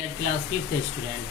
Dear class 5th student,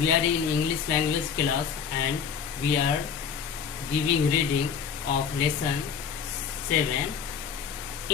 we are in English language class and we are giving reading of lesson 7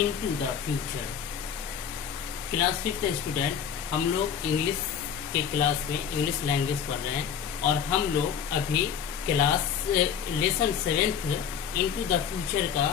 into the future. Class 5th student, हम लोग English के class में English language पढ़ रहे हैं और हम लोग अभी class lesson 7th into the future का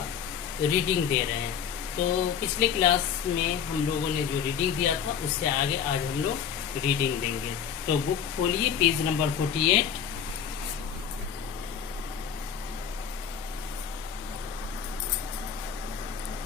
रीडिंग दे रहे हैं। तो पिछले क्लास में हम लोगों ने जो रीडिंग दिया था उससे आगे आज हम लोग रीडिंग देंगे। तो बुक खोलिए, पेज नंबर 48।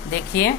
देखिए,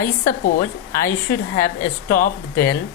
I suppose I should have stopped then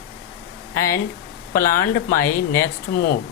and planned my next move,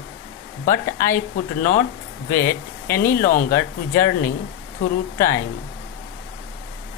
but I could not wait any longer to journey through time.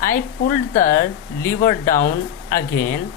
I pulled the lever down again,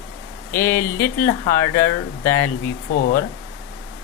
a little harder than before.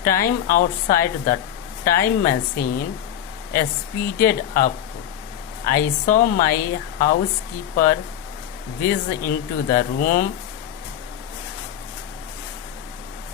Time outside the time machine speeded up. I saw my housekeeper whiz into the room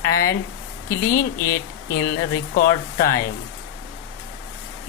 and clean it in record time.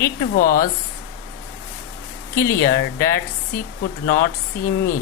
It was clear that she could not see me.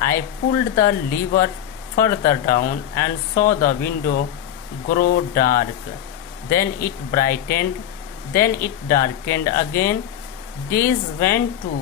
I pulled the lever further down and saw the window grow dark. Then it brightened, then it darkened again. Days went to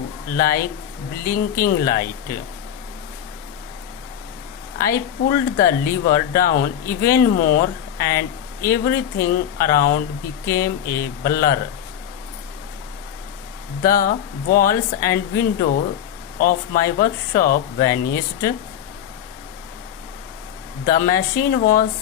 like blinking light. I pulled the lever down even more and everything around became a blur. The walls and windows of my workshop vanished. The machine was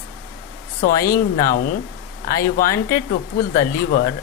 swaying now. I wanted to pull the lever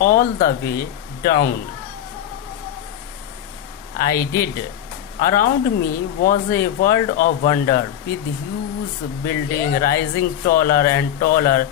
all the way down. I did. Around me was a world of wonder, with huge buildings rising taller and taller,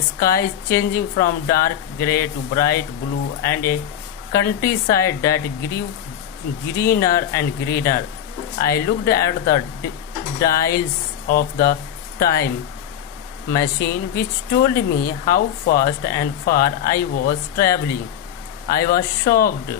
skies changing from dark grey to bright blue, and a countryside that grew greener and greener. I looked at the dials of the time machine, which told me how fast and far I was traveling. I was shocked.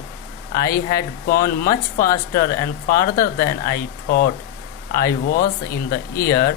I had gone much faster and farther than I thought. I was in the year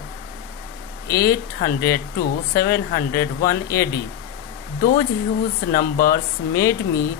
800 to 701 AD. Those huge numbers made me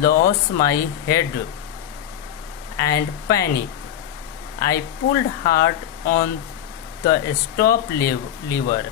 lose my head and panic. I pulled hard on the stop lever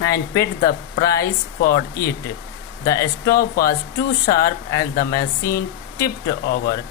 and paid the price for it. The stop was too sharp and the machine tipped over.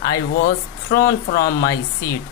I was thrown from my seat.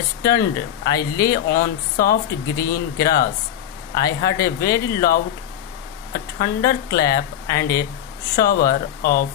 Stunned, I lay on soft green grass. I heard a very loud thunderclap and a shower of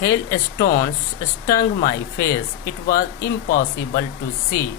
hailstones stung my face. It was impossible to see.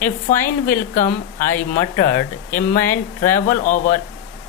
A fine welcome, I muttered. A man travelled over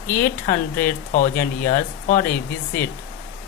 800,000 years for a visit,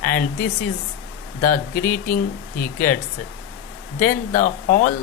and this is the greeting he gets. Then the whole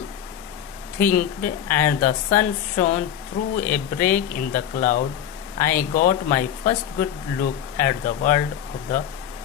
thinned, and the sun shone through a break in the cloud. I got my first good look at the world of the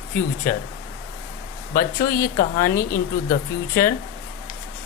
future. बच्चों, ये कहानी into the future,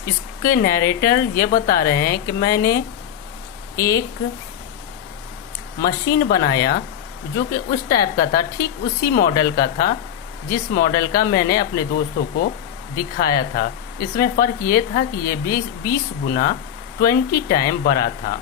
इसके narrator ये बता रहे हैं कि मैंने एक मशीन बनाया जो कि उस टाइप का था, ठीक उसी मॉडल का था जिस मॉडल का मैंने अपने दोस्तों को दिखाया था। इसमें फ़र्क ये था कि ये 20 गुना 20 टाइम बड़ा था।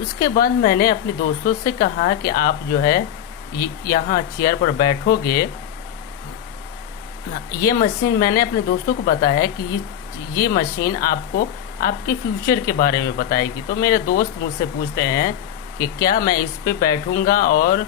उसके बाद मैंने अपने दोस्तों से कहा कि आप जो है यहाँ चेयर पर बैठोगे। ये मशीन, मैंने अपने दोस्तों को बताया कि ये मशीन आपको आपके फ्यूचर के बारे में बताएगी। तो मेरे दोस्त मुझसे पूछते हैं कि क्या मैं इस पे बैठूंगा और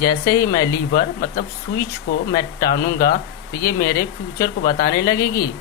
जैसे ही मैं लीवर मतलब स्विच को मैं टानूंगा तो ये मेरे फ्यूचर को बताने लगेगी।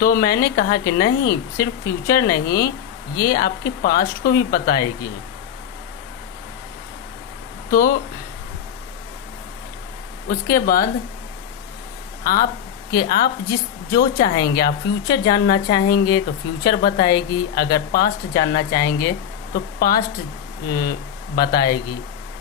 तो मैंने कहा कि नहीं, सिर्फ फ्यूचर नहीं, ये आपके पास्ट को भी बताएगी। तो उसके बाद आप जो चाहेंगे, आप फ्यूचर जानना चाहेंगे तो फ्यूचर बताएगी, अगर पास्ट जानना चाहेंगे तो पास्ट बताएगी।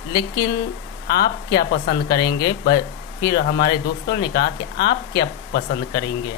लेकिन आप क्या पसंद करेंगे? फिर हमारे दोस्तों ने कहा कि आप क्या पसंद करेंगे?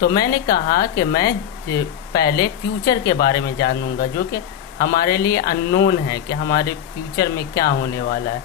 तो मैंने कहा कि मैं पहले फ्यूचर के बारे में जानूंगा, जो कि हमारे लिए अननोन है कि हमारे फ्यूचर में क्या होने वाला है।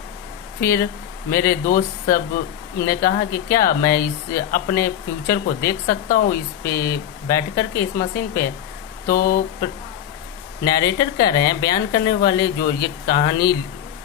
फिर मेरे दोस्त सब ने कहा कि क्या मैं इस अपने फ्यूचर को देख सकता हूँ इस पे बैठ कर के, इस मशीन पे? तो नैरेटर कह रहे हैं, बयान करने वाले जो ये कहानी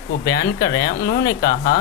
को बयान कर रहे हैं, उन्होंने कहा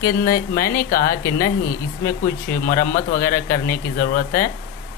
कि मैंने कहा कि नहीं, इसमें कुछ मरम्मत वगैरह करने की ज़रूरत है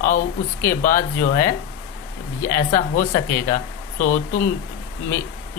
और उसके बाद जो है ऐसा हो सकेगा। तो तुम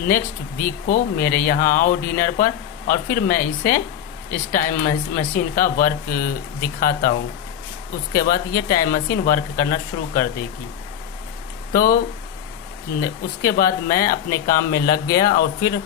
नेक्स्ट वीक को मेरे यहाँ आओ डिनर पर, और फिर मैं इसे इस टाइम मशीन का वर्क दिखाता हूँ। उसके बाद ये टाइम मशीन वर्क करना शुरू कर देगी। तो उसके बाद मैं अपने काम में लग गया और फिर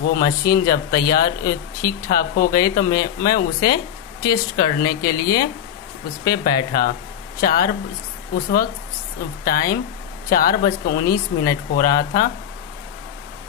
वो मशीन जब तैयार ठीक ठाक हो गई तो मैं उसे टेस्ट करने के लिए उस पर बैठा। उस वक्त टाइम 4:19 हो रहा था,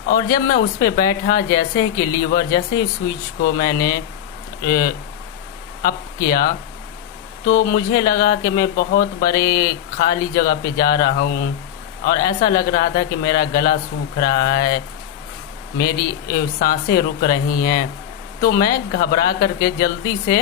और जब मैं उस पर बैठा, जैसे कि लीवर, जैसे ही स्विच को मैंने अप किया तो मुझे लगा कि मैं बहुत बड़े खाली जगह पे जा रहा हूँ, और ऐसा लग रहा था कि मेरा गला सूख रहा है, मेरी सांसें रुक रही हैं। तो मैं घबरा करके जल्दी से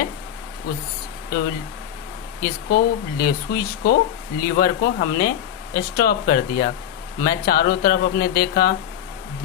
स्विच को, लीवर को हमने स्टॉप कर दिया। मैं चारों तरफ अपने देखा,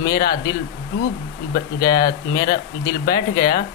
मेरा दिल डूब गया, मेरा दिल बैठ गया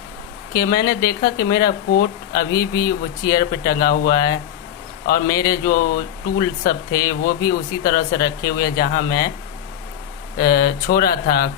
कि मैंने देखा कि मेरा कोट अभी भी वो चेयर पे टंगा हुआ है, और मेरे जो टूल सब थे वो भी उसी तरह से रखे हुए हैं जहाँ मैं छोड़ा था,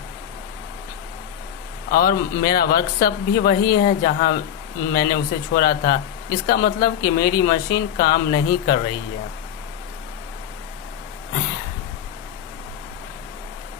और मेरा वर्कशॉप भी वही है जहाँ मैंने उसे छोड़ा था। इसका मतलब कि मेरी मशीन काम नहीं कर रही है।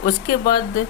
उसके बाद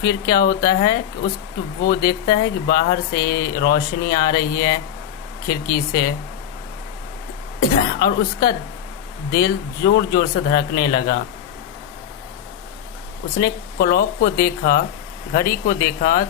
फिर क्या होता है कि वो देखता है कि बाहर से रोशनी आ रही है खिड़की से, और उसका दिल जोर जोर से धड़कने लगा। उसने क्लॉक को देखा, घड़ी को देखा,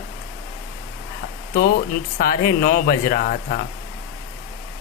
तो 9:30 बज रहा था।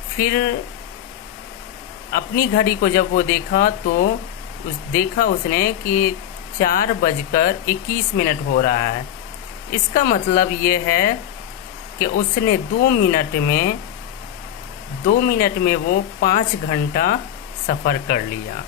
फिर अपनी घड़ी को जब वो देखा तो देखा उसने कि 4:21 हो रहा है। इसका मतलब ये है कि उसने 2 मिनट में वो 5 घंटा सफ़र कर लिया।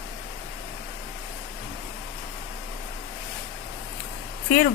फिर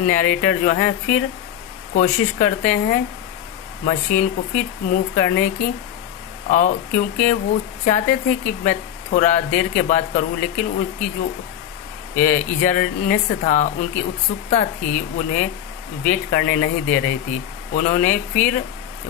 नैरेटर जो है फिर कोशिश करते हैं मशीन को फिर मूव करने की, और क्योंकि वो चाहते थे कि मैं थोड़ा देर के बाद करूं, लेकिन उनकी जो ईगरनेस था, उनकी उत्सुकता थी, उन्हें वेट करने नहीं दे रही थी। उन्होंने फिर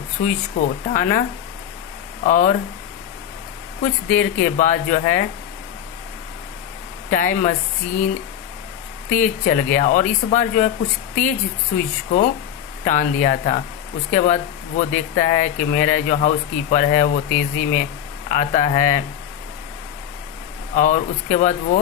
स्विच को टाना और कुछ देर के बाद जो है टाइम मशीन तेज चल गया, और इस बार जो है कुछ तेज स्विच को टान दिया था। उसके बाद वो देखता है कि मेरा जो हाउसकीपर है वो तेज़ी में आता है, और उसके बाद वो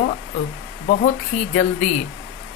बहुत ही जल्दी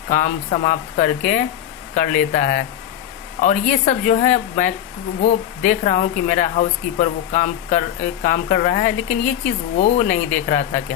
काम समाप्त करके कर लेता है। और ये सब जो है मैं वो देख रहा हूँ कि मेरा हाउसकीपर वो काम कर रहा है, लेकिन ये चीज़ वो नहीं देख रहा था कि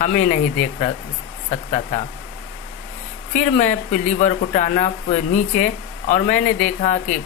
हमें नहीं देख सकता था। फिर मैं लीवर को टाना नीचे, और मैंने देखा कि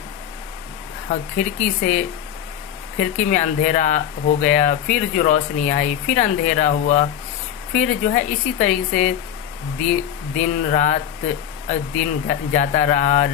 खिड़की में अंधेरा हो गया, फिर जो रोशनी आई, फिर अंधेरा हुआ, फिर जो है इसी तरीके से दिन जाता रहा,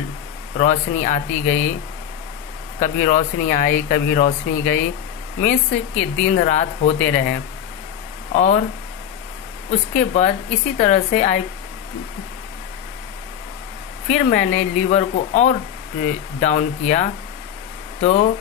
रोशनी आती गई, कभी रोशनी आई कभी रोशनी गई, मीन्स के दिन रात होते रहे। और उसके बाद इसी तरह से फिर मैंने लीवर को और डाउन किया तो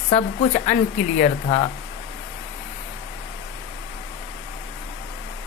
सब कुछ अनक्लियर था।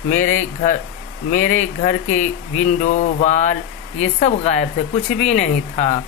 मेरे घर के विंडो, वाल, ये सब गायब थे, कुछ भी नहीं था।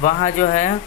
वहाँ जो है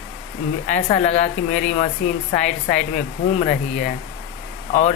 ऐसा लगा कि मेरी मशीन साइड साइड में घूम रही है। और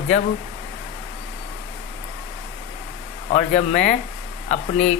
जब मैं अपनी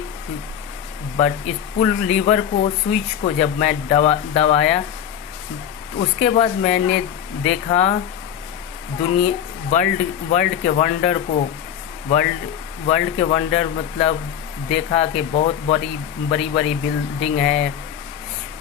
इस पुल लीवर को, स्विच को जब मैं दबाया, उसके बाद मैंने देखा वर्ल्ड के वंडर को। वर्ल्ड के वंडर मतलब देखा कि बहुत बड़ी बिल्डिंग है,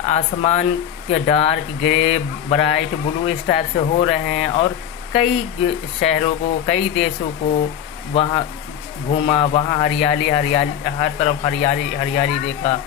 आसमान के डार्क ग्रे ब्राइट ब्लू इस टाइप से हो रहे हैं, और कई शहरों को, कई देशों को वहाँ घूमा, वहाँ हरियाली, हर तरफ हरियाली देखा।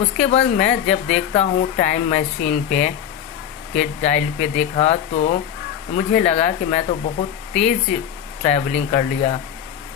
उसके बाद मैं जब देखता हूँ टाइम मशीन के डायल पे देखा, तो मुझे लगा कि मैं तो बहुत तेज़ ट्रैवलिंग कर लिया।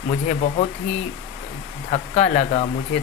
मुझे बहुत ही धक्का लगा, मुझे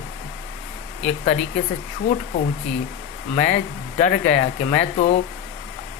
एक तरीके से चोट पहुंची। मैं डर गया कि मैं तो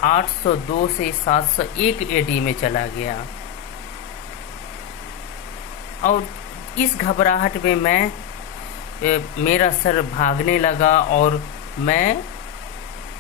802 से 701 एडी में चला गया। और इस घबराहट में मेरा सर भागने लगा, और मैं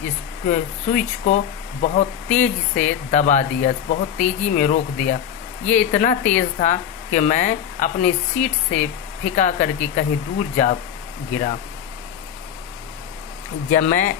इस स्विच को बहुत तेज से दबा दिया, बहुत तेजी में रोक दिया। ये इतना तेज था कि मैं अपनी सीट से फिका करके कहीं दूर जा गिरा। जब मैं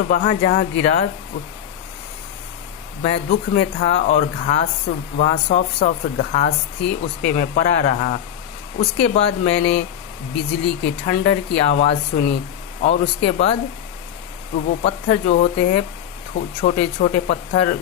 वहाँ जहाँ गिरा, मैं दुख में था, और घास वहाँ सॉफ्ट घास थी, उस पे मैं पड़ा रहा। उसके बाद मैंने बिजली के थंडर की आवाज़ सुनी, और उसके बाद वो पत्थर जो होते हैं, छोटे छोटे पत्थर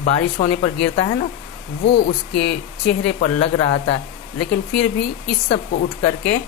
बारिश होने पर गिरता है ना, वो उसके चेहरे पर लग रहा था। लेकिन फिर भी इस सब को उठ करके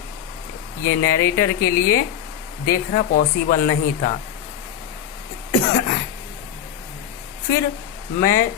ये नैरेटर के लिए देखना पॉसिबल नहीं था। फिर मैं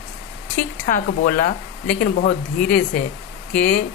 ठीक ठाक बोला, लेकिन बहुत धीरे से, कि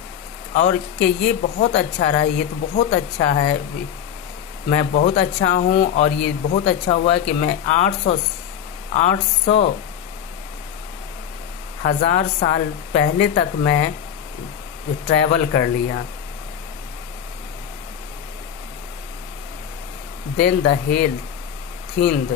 ये बहुत अच्छा रहा, ये तो बहुत अच्छा है, मैं बहुत अच्छा हूँ, और ये बहुत अच्छा हुआ कि मैं 800 1000 साल पहले तक मैं ट्रैवल कर लिया। Then the hail thinned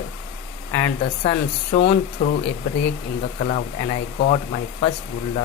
and the sun shone through a break in the cloud, and I got my first good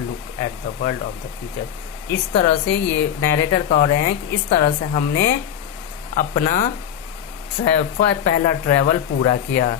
look at the world of the future. इस तरह से ये नैरेटर कह रहे हैं कि इस तरह से हमने अपना पहला ट्रैवल पूरा किया।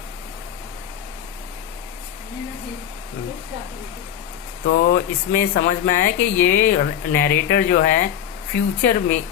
तो इसमें समझ में आया कि ये नैरेटर जो है फ्यूचर में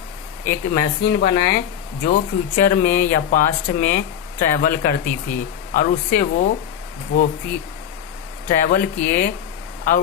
एक मशीन बनाए जो फ्यूचर में या पास्ट में ट्रैवल करती थी, और उससे वो ट्रैवल किए, और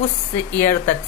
उस ईयर तक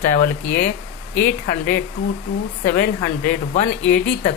ट्रैवल किए 802 to 701 एडी तक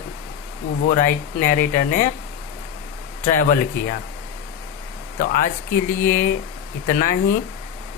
वो नैरेटर ने ट्रैवल किया। तो आज के लिए इतना ही।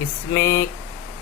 इसमें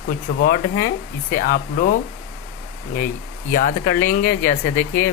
कुछ वर्ड हैं, इसे आप लोग याद कर लेंगे। जैसे देखिए,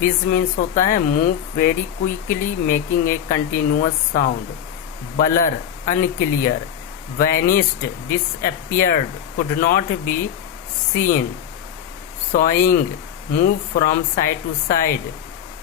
विज मीन्स होता है move very quickly making a continuous sound. Blur unclear. Vanished disappeared could not be seen. Swaying move from side to side.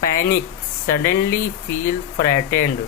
Panic suddenly feel frightened.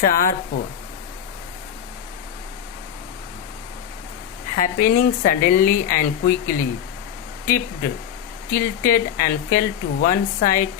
Sharp happening suddenly and quickly. Tipped, tilted and fell to one side.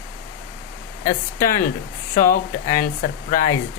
Stunned, shocked and surprised.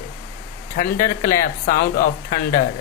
Thunderclap, sound of thunder.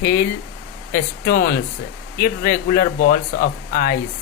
Hail stones, irregular balls of ice.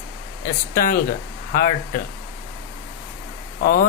Stung, hurt. और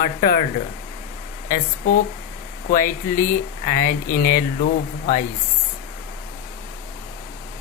muttered, spoke quietly and in a low voice.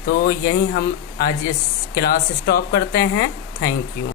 तो यहीं हम आज इस class stop करते हैं। Thank you.